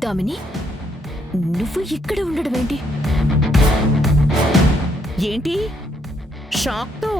దామిని, నువ్వు ఇక్కడ ఉండడం ఏంటి? ఏంటి షాక్తో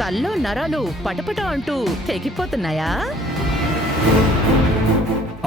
తల్లో నరాలు పటపట అంటూ తెగిపోతున్నాయా?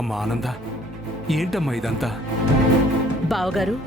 అమ్మా ఆనంద, ఏంటమ్మా ఇదంతా? బావగారు,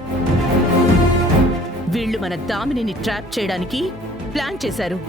వీళ్ళు మన దామినిని ట్రాప్ చేయడానికి ప్లాన్ చేశారు.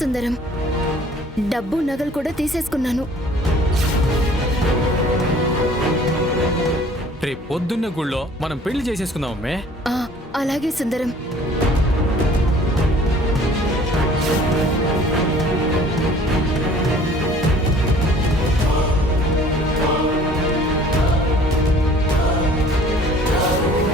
సుందరం, డబ్బు నగలు కూడా తీసేసుకున్నాను. రేపు పొద్దున్న గుళ్ళో మనం పెళ్లి చేసేసుకుందాం అమ్మే. అలాగే సుందరం.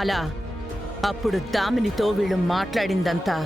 అలా అప్పుడు దామినితో వీళ్ళు మాట్లాడిందంతా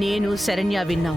నేను శరణ్య విన్నాం.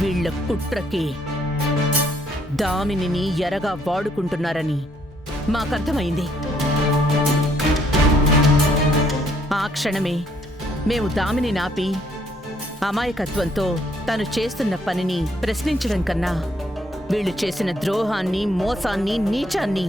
వీళ్ళ కుట్రకి దామినిని ఎరగా వాడుకుంటున్నారని మాకర్థమైంది. ఆ క్షణమే మేము దామిని నాపి అమాయకత్వంతో తను చేస్తున్న పనిని ప్రశ్నించడం కన్నా వీళ్ళు చేసిన ద్రోహాన్ని, మోసాన్ని, నీచాన్ని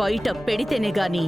బయట పెడితేనే గాని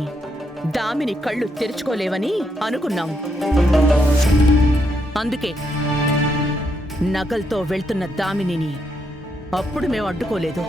దామిని కళ్ళు తెరుచుకోలేవని అనుకున్నాం. అందుకే నగల్తో వెళ్తున్న దామినిని అప్పుడు మేము అడ్డుకోలేదు.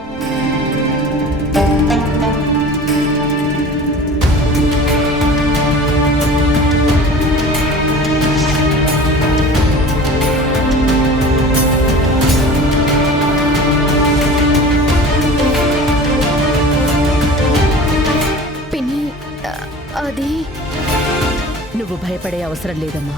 నువ్వు భయపడే అవసరం లేదమ్మా.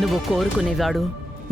నువ్వు కోరుకునేవాడు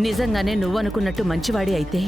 నిజంగానే నువ్వనుకున్నట్టు మంచివాడి అయితే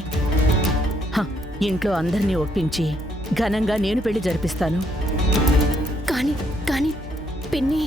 ఇంట్లో అందరినీ ఒప్పించి ఘనంగా నేను పెళ్లి జరిపిస్తాను. కానీ పిన్ని,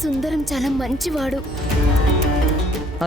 సుందరం చాలా మంచివాడు.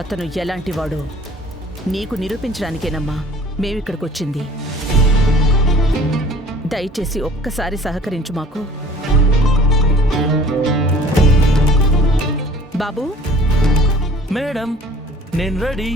అతను ఎలాంటివాడో నీకు నిరూపించడానికేనమ్మా మేమిక్కడికొచ్చింది. దయచేసి ఒక్కసారి సహకరించు మాకు. బాబు. మేడం, నేను రెడీ.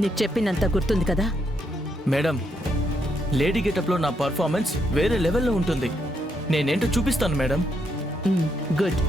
నీకు చెప్పినంత గుర్తుంది కదా? మేడం, లేడీ గెటప్లో నా పర్ఫార్మెన్స్ వేరే లెవెల్లో ఉంటుంది. నేనేంటో చూపిస్తాను మేడం. గుడ్.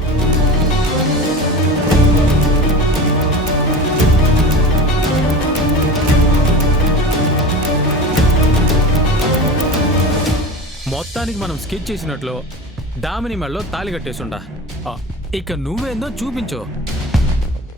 మొత్తానికి మనం స్కెచ్ చేసినట్లు దామిని మెడలో తాళి కట్టేసుండా. ఇక నువ్వేందో చూపించు.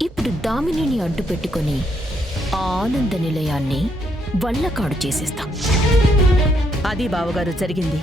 ఇప్పుడు దామినిని అడ్డు పెట్టుకుని ఆనంద నిలయాన్ని వల్లకాడు చేసేస్తా. అది బావగారు జరిగింది.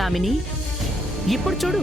దామిని, ఇప్పుడు చూడు,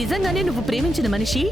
నిజంగానే నువ్వు ప్రేమించిన మనిషి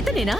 ఇతనేనా?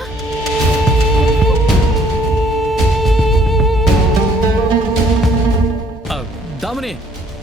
దామిని,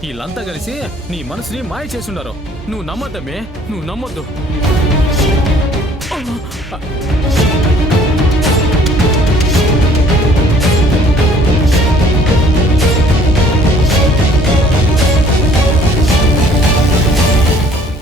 వీళ్ళంతా కలిసి నీ మనసుని మాయ చేసుండారు. నువ్వు నమ్మద్దమ్మే, నువ్వు నమ్మొద్దు.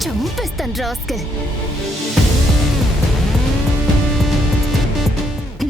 చంపేస్తాను రాస్కల్.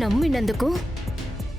నమ్మినందుకు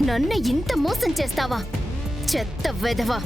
నన్ను ఇంత మోసం చేస్తావా? చెత్త వెధవా!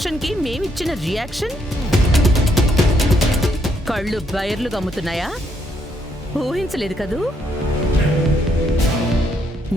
యాక్షన్ కి మేమిచ్చిన రియాక్షన్ కళ్ళు బయర్లు గమ్ముతున్నాయా? ఊహించలేదు కదూ?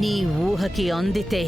నీ ఊహకి అందితే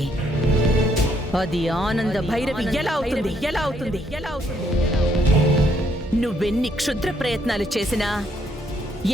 అది ఆనంద భైరవి ఎలా అవుతుంది? ఎలా అవుతుంది? ఎలా అవుతుంది? నువ్వెన్ని క్షుద్ర ప్రయత్నాలు చేసినా,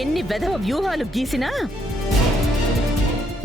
ఎన్ని వెధవ వ్యూహాలు గీసినా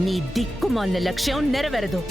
నీ దిక్కుమాలిన లక్ష్యం నెరవేరదు.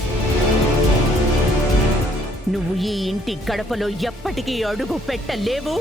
నువ్వు ఈ ఇంటి గడపలో ఎప్పటికీ అడుగు పెట్టలేవు,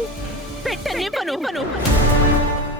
పెట్టనివ్వను.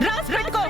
రాసి పెట్టుకో.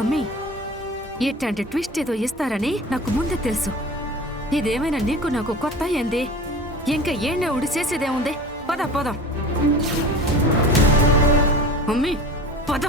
అమ్మీ, ఇట్లాంటి ట్విస్ట్ ఏదో ఇస్తారని నాకు ముందే తెలుసు. ఇదేమైనా నీకు నాకు కొత్త ఏంది? ఇంకా ఏనే ఉడి చేసేదేముంది? పద అమ్మీ, పద.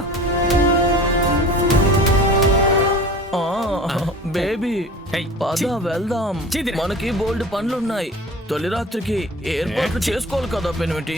బేబీ ఏయ్, పద వెళ్దాం. చీదిరా. మనకి బోల్డ్ పనులున్నాయి. తొలి రాత్రికి ఏర్పాట్లు చేసుకోవాలి కదా పెనుమిటి.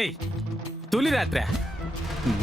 ఏయ్, తొలి రాత్రా?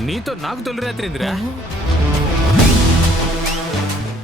నీతో నాకు తొలి రాత్రి ఏందిరా?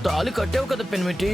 తాళి కట్టావు కదా పెనుమిటి,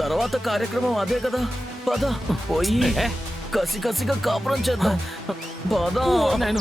తర్వాత కార్యక్రమం అదే కదా. పద పోయి ఏ? కసిగా కాపురం చేద్దాం. పద. నేను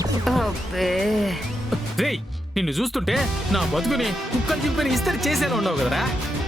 రేయ్, నిన్ను చూస్తుంటే నా బతుకుని కుక్కలు చింపిన ఇస్తరి చేసేలా ఉండవు కదరా.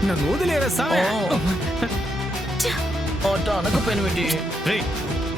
నన్ను వదిలేరా సామె. అట అనక పెనుమిటి. రేయ్,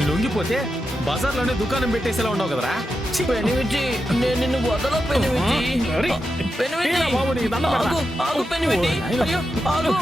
లొంగిపోతే బజార్లోనే దుకాణం పెట్టేసేలా ఉండవు కదరా. ఛీ. పెనుమిటి, నేను నిన్ను వదల పెనుమిటి. అరే, పెనుమిటి, ఏరా బాబు, నీకు దండం పెడతా. ఆగు పెనుమిటి. ఓ, నాయనా. అయ్యో, ఆగు.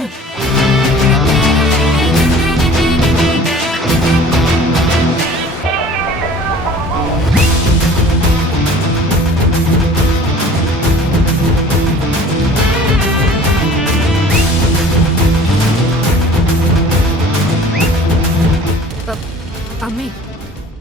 అమ్మీ,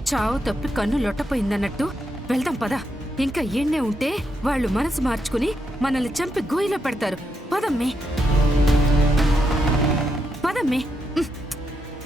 చావు తప్పి కన్ను లొట్టపోయిందన్నట్టు వెళ్దాం పద. ఇంకా ఏనే ఉంటే వాళ్ళు మనసు మార్చుకుని మనల్ని చంపి గోయిలో పెడతారు. పదమ్మే.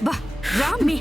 బా రామ్మి.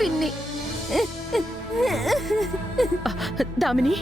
పిన్ని, దామిని,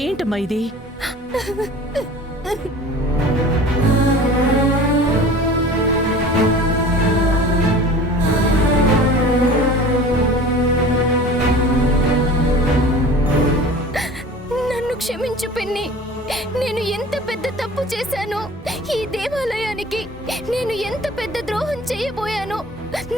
ఏంటమ్మా ఇది? నన్ను క్షమించు పిన్ని. నేను ఎంత పెద్ద తప్పు చేశానో, ఈ దేవాలయానికి నేను ఎంత పెద్ద ద్రోహం చేయబోయానో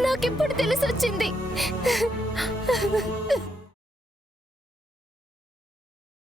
నాకెప్పుడు తెలిసొచ్చింది.